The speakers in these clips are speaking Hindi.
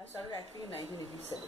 I started acting in 1987.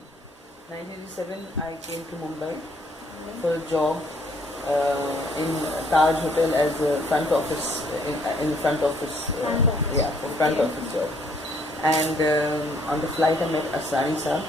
1987, I came to Mumbai for a job in Taj Hotel as a front office in front office. Yeah, for front office job. And on the flight, I met Asrani Saab.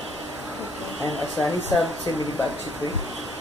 And Asrani Saab से मेरी बातचीत हुई.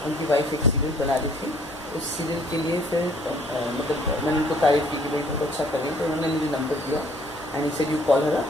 उनकी वाइफ एक सीरियल बना रही थी. उस सीरियल के लिए फिर मतलब मैंने उनको तारीफ की कि भाई बहुत अच्छा कर रही है, तो उन्होंने मुझे नंबर दिया. And he said you call her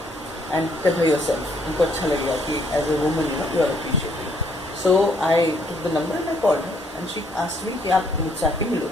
and tell her yourself. उनको अच्छा लगेगा कि as a woman you are appreciated. So I took the number and I called her and she asked me कि आप मुझसे आके मिलो,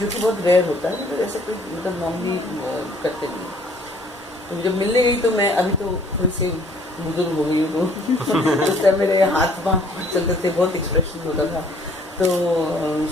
जो कि बहुत रेयर होता है, मतलब ऐसे कोई मतलब नॉर्मली करते नहीं. तो जब मिलने गई तो मैं अभी तो थोड़ी सी बुजुर्ग हो गई हूँ, तो उस टाइम मेरे हाथ पाँव चलते थे, बहुत एक्सप्रेशन होता था. तो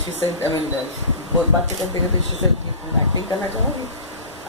she said, I mean बहुत बातें करते करते she said कि तुम एक्टिंग करना चाहोगी?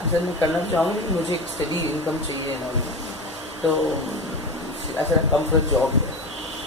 असल में करना चाहूँगी, मुझे एक स्टडी इनकम चाहिए ना. तो ऐसा कम फॉर जॉब है.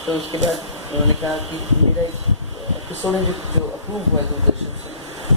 तो उसके बाद उन्होंने कहा कि मेरा एक एपिसोड है जो अप्रूव हुआ है दूरदर्शन से,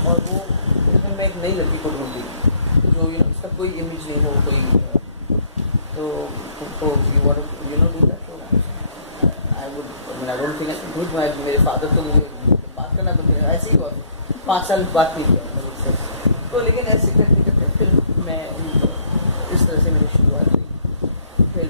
और वो फिर मैं एक नई लड़की को ढूंढी जो उसका कोई इमेज नहीं हो, कोई तो उनको do that. I would I don't think I good. मेरे फादर तो मुझे बात करना पड़ता है, ऐसे ही हुआ 5 साल बात नहीं किया मुझसे. तो लेकिन ऐसे करते करते फिर मैं इस तरह से मेरी शुरुआत हुई. फिर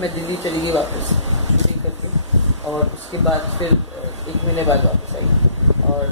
मैं दिल्ली चली गई वापस शूटिंग करके, और उसके बाद फिर 1 महीने बाद वापस आई और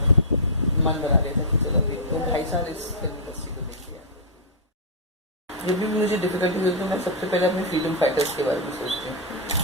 मन बना लिया था कि चलो अभी 2-2.5 साल इस फिल्म इंडस्ट्री को देख लिया. जब भी मुझे डिफिकल्टी हुई तो मैं सबसे पहले अपने फ्रीडम फाइटर्स के बारे में सोचती हूँ,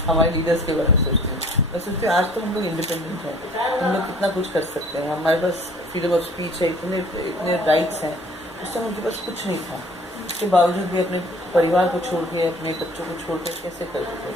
हमारे लीडर्स के बारे में सोचती हूँ. मैं सोचती हूँ आज तो हम लोग इंडिपेंडेंट हैं, हम लोग कितना कुछ कर सकते हैं, हमारे पास फ्रीडम ऑफ स्पीच है, इतने राइट्स हैं. उस टाइम उनके पास कुछ नहीं था, उसके बावजूद भी अपने परिवार को छोड़ के, अपने बच्चों को छोड़ कर कैसे करते थे.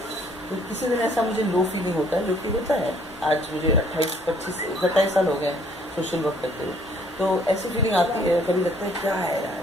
तो किसी दिन ऐसा मुझे लो फीलिंग होता है, जो कि होता है. आज मुझे 28 साल हो गए सोशल वर्क करते हुए, तो ऐसी फीलिंग आती है. कभी लगता है क्या है यार,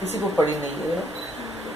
किसी को पड़ी नहीं है.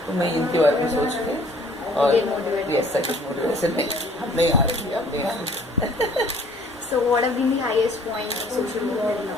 तो मैं इनके बारे में सोच के और यस आई गेट मोटिवेशन नहीं, हम नहीं आ रही. So what have been the highest point of social media?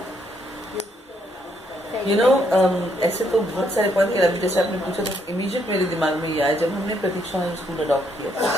ऐसे तो बहुत सारे पॉइंट. अभी जैसे आपने पूछा तो इमीडिएट मेरे दिमाग में ये आया जब हमने प्रतीक्षा स्कूल अडॉप्ट किया था.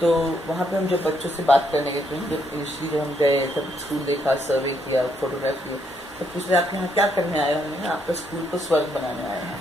तो वहाँ पे हम जब बच्चों से बात करने गए, तो जब हम गए तब स्कूल देखा, सर्वे किया, फोटोग्राफ किया, तो पूछ रहे आप यहाँ क्या करने आए हो? हमने आपका स्कूल को स्वर्ग बनाने आए हैं.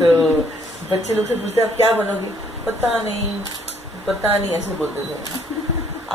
तो बच्चे लोग से पूछते आप क्या बनोगे? पता नहीं ऐसे बोलते थे.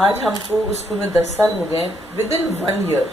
आज हमको उस स्कूल में 10 साल हो गए. विद इन 1 ईयर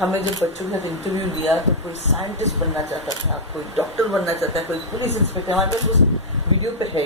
हमें जब बच्चों के साथ इंटरव्यू लिया तो कोई साइंटिस्ट बनना चाहता था, कोई डॉक्टर बनना चाहता है, कोई पुलिस इंस्पेक्टर. हमारे पास उस वीडियो पे है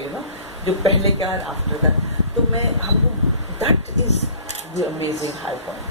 जो पहले क्या और आफ्टर था. तो हमको that is the amazing high point.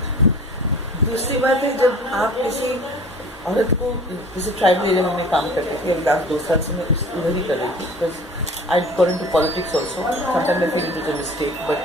दूसरी बात है जब आप किसी औरत को, जैसे ट्राइबल एरिया में हमने काम करते थे, अब लास्ट 2 साल से मैं उधर ही कर रही थी. Because I got into politics also. Sometime I feel it is a mistake, but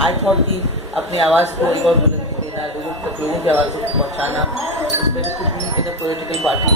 I thought कि अपनी आवाज़ को एक और बुलंदी देना, लोगों की आवाज़ को पहुँचाना, better to be in a political party.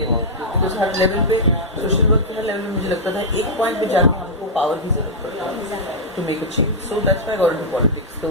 Because हर लेवल पे, सोशल वर्क के हर लेवल में मुझे लगता था एक पॉइंट पे जाकर हमको पावर की जरूरत पड़ती है to make a change. So that's why I got into politics. तो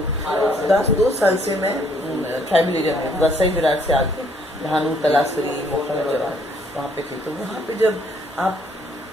लास्ट 2 साल से मैं ट्राइबल एरिया में वसई विराट से आगे धानू, तलासरी, मोखला जवान वहाँ पे थी. तो वहाँ पे जब आप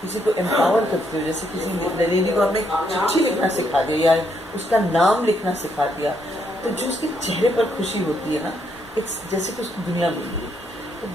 किसी को एम्पावर करते हो, जैसे किसी लेडी को आपने चिट्ठी लिखना सिखा दिया या उसका नाम लिखना सिखा दिया, तो जो उसके चेहरे पर खुशी होती है ना, इट्स जैसे कि उसकी दुनिया मिल गई.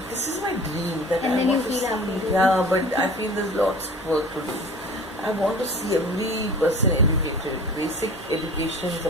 This is my dream. That And I then you want to feel see. happy. Yeah, but I feel there's lots of work to do. I want to see every person educated. Basic education is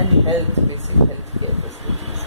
and health, basic health care facilities.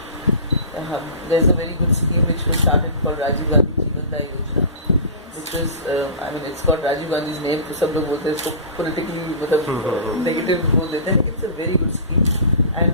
There's a very good scheme which was started called Rajiv Gandhi Jeevanda Yojana. Which is, it's got Rajiv Gandhi's name. तो सब लोग बोलते हैं इसको politically मतलब negative बोल देते हैं. It's a very good scheme. And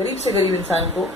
गरीब से गरीब इंसान को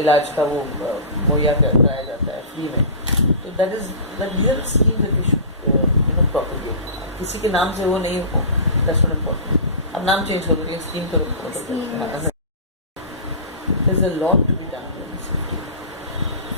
इलाज का वो मुहैया कराया जाता है फ्री में. तो that is the real scheme that we should propagate. किसी के नाम से वो नहीं हो, दैट्स नॉट इम्पोर्टेंट. अब नाम चेंज करो लेकिन स्कीम तो there's a lot to be done in this country.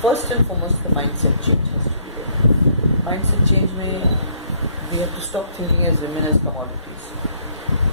First and foremost, the mindset change has to be there. Mindset change में we have to stop thinking as women as commodities.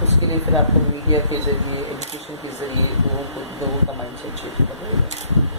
उसके लिए फिर आपको मीडिया के जरिए, एजुकेशन के जरिए लोगों का माइंड सेट चेंज करना.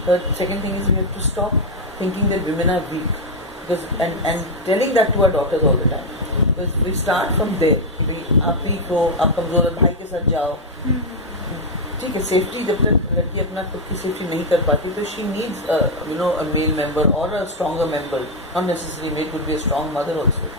The second thing is we have to stop thinking that women are weak, and telling that to our daughters all the time. तो वी स्टार्ट फ्रॉम देयर। आप ही को, आप कमज़ोर है, भाई के साथ जाओ, ठीक है। सेफ्टी जब तक लड़की अपना खुद की सेफ्टी नहीं कर पाती तो she needs a male member और a stronger member, not necessary made could be a strong mother also,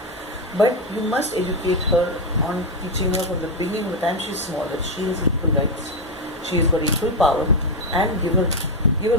but you must educate her on teaching her from the beginning of the time she is small that she has equal rights, she has got equal power, and give her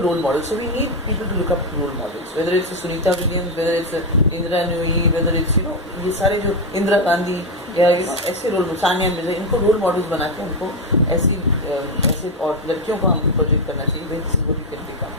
role model. So we need people to look up role models, whether it's a Sunita Williams, whether it's a Indira Nooyi, whether it's ये सारे जो इंदिरा गांधी या ऐसे रोल, सानिया मिर्जा, इनको रोल मॉडल्स बना के उनको ऐसे और लड़कियों को हमको प्रोजेक्ट करना चाहिए। भाई this is what you can become.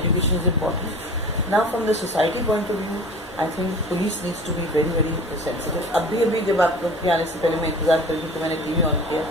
Education is important. Now from the society point of view I think police needs to be very very sensitive. अभी जब आप लोग के आने से पहले मैं इंतजार करके तो मैंने टीवी ऑन किया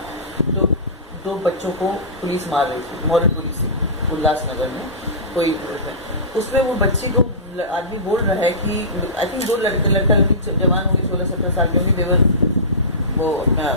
तो 2 बच्चों को पुलिस मार रही थी, मॉडल पुलिस उल्लासनगर में कोई, उसमें वो बच्ची को आदमी बोल रहा है कि आई थिंक 2 लड़का लड़की जवान होंगे 16-17 साल के होंगे, देवर वो अपना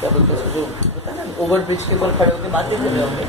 क्या बोलते हैं जो होता है ना ओवर ब्रिज के ऊपर खड़े होकर बातें कर रहे होंगे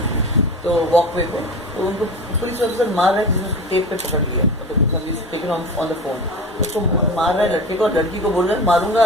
तो वॉकवे पे, तो उनको पुलिस ऑफिसर मार रहा है जिसने उसको टेप पे पकड़ लिया, मतलब टेकन ऑन द फोन, उसको मार रहा है लड़के को, और लड़की को बोल रहा है मारूंगा,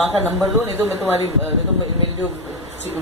माँ का नंबर दो नहीं तो मैं तुम्हारी, नहीं तो मेरी जो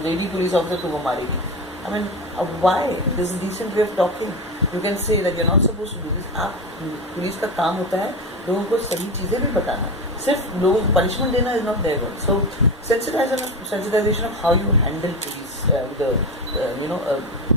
लेडी पुलिस ऑफिसर तुमको मारेगी। I mean, why? This is a decent way of talking. You can say that you're not supposed to do this. आप पुलिस का काम होता है लोगों को सही चीज़ें भी बताना, सिर्फ लोगों को पनिशमेंट देना is not their work. So sensitization of how you handle police,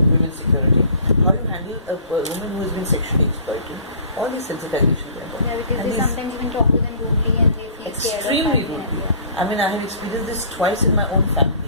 women's security, how you handle a woman who has been sexually exploited, all these sensitization. Yeah, because they sometimes even talk to them rudely and they feel scared. Extremely rudely. I mean, I have experienced this twice in my own family.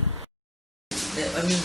I mean,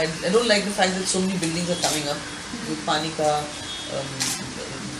I don't like the fact that so many buildings are coming up with पानी का,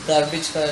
गार्बेज का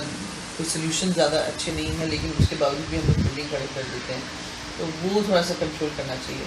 कोई सोल्यूशन ज़्यादा अच्छे नहीं है, लेकिन उसके बावजूद भी हम लोग बिल्डिंग खड़े कर देते हैं, तो वो थोड़ा सा कंट्रोल करना चाहिए।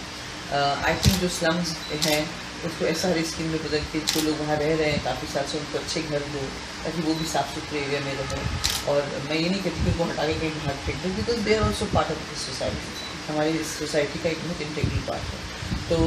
आई थिंक जो स्लम्स हैं उसको SRA स्कीम में बदल के जो लोग वहाँ रह रहे हैं काफ़ी साल से उनको अच्छे घर दो ताकि वो भी साफ़ सुथरे एरिया में रहें। और मैं ये नहीं कहती कि उनको हटा के कहीं बाहर फेंक दो, because they are also part of this society, हमारी इस सोसाइटी का एक बहुत इंटीग्रल पार्ट है। तो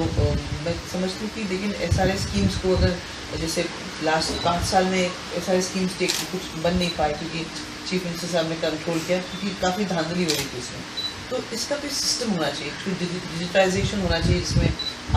मैं समझती हूँ कि लेकिन SRA स्कीम्स को अगर जैसे लास्ट 5 साल में SRA स्कीम्स कुछ बन नहीं पाए क्योंकि चीफ मिनिस्टर साहब ने कंट्रोल किया, क्योंकि काफ़ी धांधली हो रही थी उसमें। तो इसका भी सिस्टम होना चाहिए, डिजिटाइजेशन होना चाहिए, जिसमें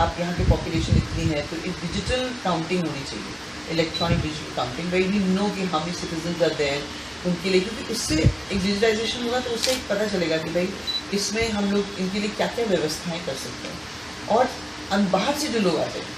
आप यहाँ की पॉपुलेशन इतनी है तो एक डिजिटल काउंटिंग होनी चाहिए, electronic digital counting, very we know कि how many citizens are there उनके लिए, क्योंकि उससे एक डिजिटाइजेशन होगा तो उससे एक पता चलेगा कि भाई इसमें हम लोग इनके लिए क्या क्या व्यवस्थाएँ कर सकते हैं। और बाहर से जो लोग आते हैं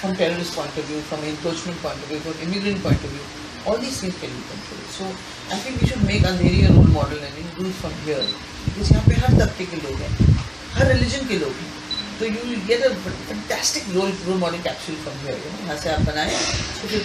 from terrorist point of view, from encroachment point of view, from immigrant point of view, all these things can be controlled. So I think we should make Andheri a role model and improve from here, because यहाँ पे हर तबके के लोग हैं, हर रिलीजन के लोग हैं, तो you will get a fantastic role model capsule from here. यहाँ से आप बनाएं तो फिर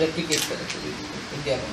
replicate करें पूरी इंडिया में।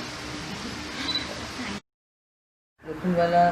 लखनवाला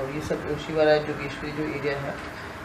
और ये सब ओशीवाला जोगेश्वरी जो एरिया है,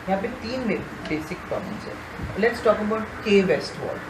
यहाँ पे 3 बेसिक प्रॉब्लम्स है। लेट्स टॉक अबाउट के वेस्ट वार्ड,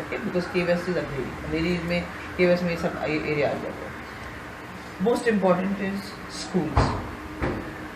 ओके, बिकॉज के वेस्ट इज अंधेरी में, के वेस्ट में ये सब एरिया आ जाता है। Most important is schools.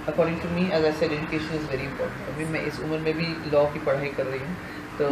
According to me, as I said, education is very important. अभी मैं इस उम्र में भी लॉ की पढ़ाई कर रही हूँ, तो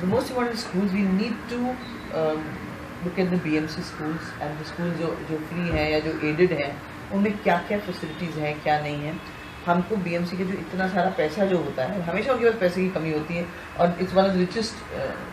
the most important schools we need to look at the BMC schools and the school जो फ्री हैं या जो एडेड हैं उनमें क्या क्या फैसिलिटीज़ हैं, क्या नहीं है। हमको BMC के जो इतना सारा पैसा जो होता है, हमेशा उनके पास पैसे की कमी होती है और it's one of the richest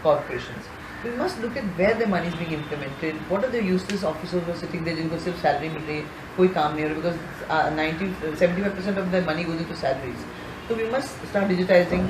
corporations. We must look at where the money is being implemented. What are the useless officers who are sitting there जिनको सिर्फ सैलरी मिल रही है, कोई काम नहीं हो रहा, because 75% of the money goes into salaries. So we must start digitizing,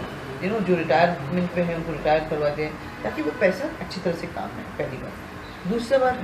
जो रिटायरमेंट पे है उनको रिटायर करवा दें ताकि वो पैसा अच्छी तरह से काम है, पहली बात।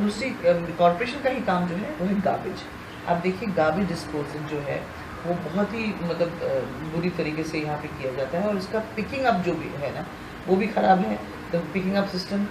दूसरी कॉर्पोरेशन का ही काम जो है वो है गार्बेज। आप देखिए गार्बेज डिस्पोजल जो है वो बहुत ही मतलब बुरी तरीके से यहाँ पे किया जाता है, और इसका पिकिंग अप जो भी है ना वो भी ख़राब है। The picking up system,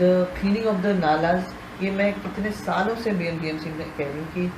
the cleaning of the nullahs, ये मैं कितने सालों से BMC में कह रही हूँ कि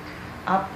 आप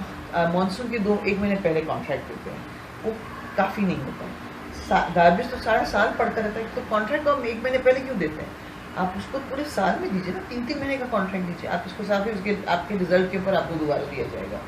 मानसून के 1 महीने पहले कॉन्ट्रैक्ट देते हैं, वो काफ़ी नहीं होता है। गार्बेज तो सारा साल पड़ता रहता है, तो कॉन्ट्रैक्ट को हम 1 महीने पहले क्यों देते हैं? आप उसको पूरे साल में दीजिए ना, 3-3 महीने का कॉन्ट्रैक्ट दीजिए, आप इसको साफ उसके आपके रिजल्ट के ऊपर आपको दोबारा दिया जाएगा,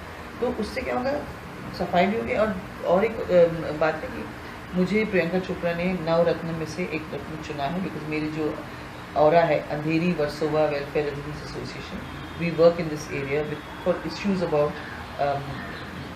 तो उससे क्या होगा, सफाई भी होगी। और एक बात है कि मुझे प्रियंका चोपड़ा ने 9 रत्न में से एक रत्न चुना है, बिकॉज मेरी जो औरा है Andheri Versova welfare residence association, we work in this area with for issues about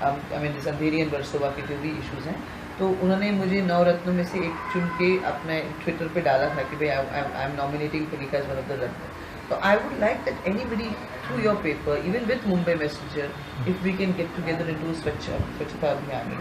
I mean जैसे अंधेरी एंड वर्सोवा के जो भी इश्यूज़ हैं, तो उन्होंने मुझे 9 रत्नों में से एक चुन के अपने ट्विटर पे डाला था कि भाई I am nominating Kanika as one of the Ratna. So I would like that anybody through your paper, even with Mumbai Messenger, if we can get together and do Swachhata Abhiyan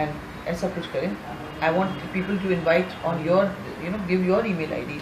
and ऐसा कुछ करें. I want people to invite on your, give your email ID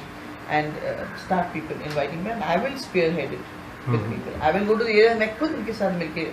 and start people inviting me, and I will spearhead it with people. I will go to the area, मैं खुद उनके साथ मिलके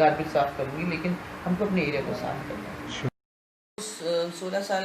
गार्बेज साफ करूँगी, लेकिन हमको अपने एरिया को साफ करना है. 16 साल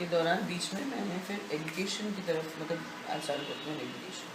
के दौरान बीच में मैंने फिर एजुकेशन की तरफ मतलब आई स्टार्ट करती हूँ एजुकेशन.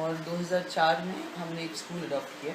और 2004 में हमने एक स्कूल अडॉप्ट किया,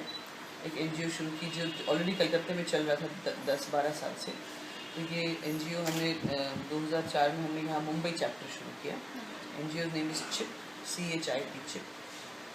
एक एनजीओ शुरू की जो ऑलरेडी कलकत्ते में चल रहा था 10-12 साल से. तो ये एनजीओ हमने 2004 में हमने यहाँ मुंबई चैप्टर शुरू किया. NGO name is chip, CHIP, chip.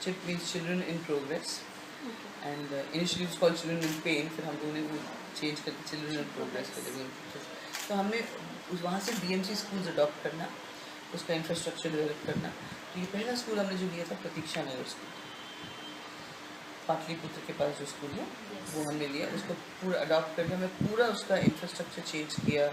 Chip means children in progress, and initially it's called children in pen, फिर हम लोगों ने वो चेंज करके चिल्ड्रन इन प्रोग्रेस कर दिया. तो हमने वहाँ से BMC स्कूल्स अडॉप्ट करना, उसका इंफ्रास्ट्रक्चर डेवलप करना. तो ये पहला स्कूल हमने जो लिया था प्रतीक्षा नगर स्कूल, पाटलिपुत्र के पास जो स्कूल है, वो हमने लिया. उसको पूरा अडॉप्ट करके हमें पूरा उसका इंफ्रास्ट्रक्चर चेंज किया,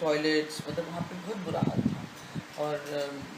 टॉयलेट्स, मतलब वहाँ पे बहुत बुरा हाल था. और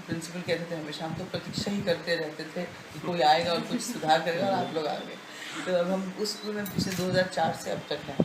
प्रिंसिपल कहते थे हमेशा हम तो प्रतीक्षा ही करते रहते थे कि कोई आएगा और कुछ सुधार करेगा, और आप लोग आ गए. तो अब हम उस स्कूल में पिछले 2004 से अब तक हैं,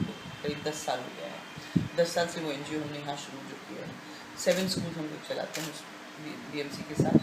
करीब 10 साल हो गया है. 10 साल से वो NGO हमने यहाँ शुरू जो किया है. 7 स्कूल हम लोग चलाते हैं BMC के साथ.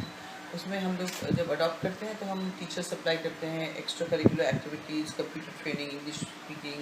उसमें हम लोग जब अडॉप्ट करते हैं तो हम टीचर सप्लाई करते हैं, extra curricular activities, computer training, English speaking,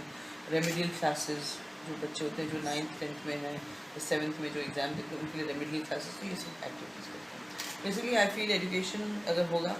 remedial classes. जो बच्चे होते हैं जो 9th 10th में हैं, 7th में जो एग्ज़ाम देते हैं, उनके लिए रेमेडियल क्लासेस, तो ये सब एक्टिविटीज़ करते हैं. बेसिकली आई फील एजुकेशन अगर होगा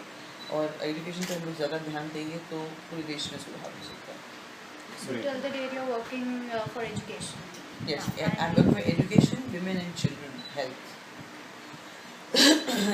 और एजुकेशन पर हम लोग ज़्यादा ध्यान देंगे तो पूरे देश में सुधार हो सकता है. So till the date you're working for education. Yes, I'm working for education, women and children health.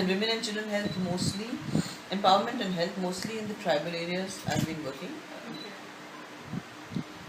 Women and children health mostly, empowerment and health mostly in the tribal areas I've been working.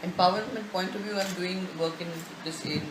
Empowerment point of view, I'm doing work in this in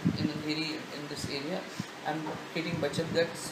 this area. I'm creating bachat guts,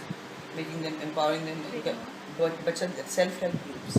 making them, empowering them. Bachat self-help groups.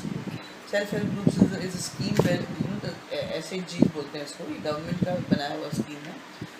Self-help groups is a scheme where the SHG बोलते हैं इसको. ये गवर्नमेंट का बनाया हुआ स्कीम है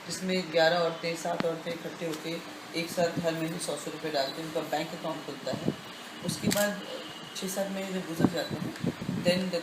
जिसमें 11 औरतें 7 औरतें इकट्ठे होकर एक साथ हर महीने 100 रुपये डालते हैं. उनका बैंक अकाउंट खुलता है. उसके बाद 6-7 महीने जब गुजर जाते हैं, then the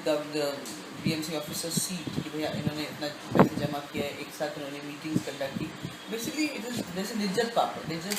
BMC officer seat कि भैया इन्होंने इतना पैसे जमा किया है, एक साथ इन्होंने मीटिंग्स कंडक्ट की. बेसिकली इट इज़ जैसे Lijjat papad is a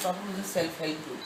self help group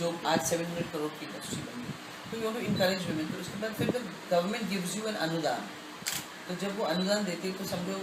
जो आज 700 करोड़ की इंडस्ट्री बन गई. तो you want to encourage women. तो उसके बाद फिर गवर्नमेंट गिव्स यू एन अनुदान. तो जब वो अनुदान देते तो समझो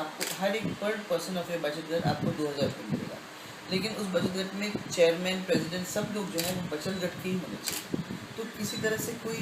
आपको हर एक पर पर्सन ऑफ योर बचत गट आपको 2000 रुपये मिलेगा. लेकिन उस बचत गट में चेयरमैन, प्रेसिडेंट, सब लोग जो है वो बचत गट के ही होने चाहिए. तो किसी तरह से कोई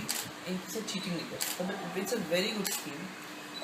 इनसे चीटिंग नहीं कर सकता. But it's a very good scheme.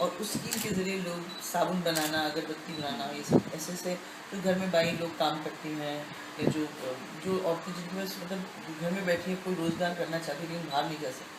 और उस स्कीम के ज़रिए लोग साबुन बनाना, अगरबत्ती बनाना, ये सब ऐसे तो घर में बाई लोग काम करती हैं, या जो औरतें जिनके पास मतलब घर में बैठी है, कोई रोज़गार करना चाहती है लेकिन बाहर नहीं जा सकती.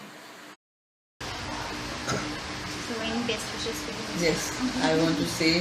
So any best wishes for you? Yes, I want to say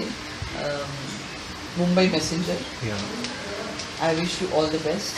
Mumbai Messenger. Yeah. I wish you all the best,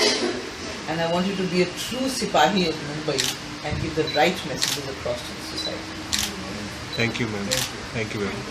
and I want you to be a true Sipahi of Mumbai and give the right messages across to the society. Thank you, ma'am. Thank you very much.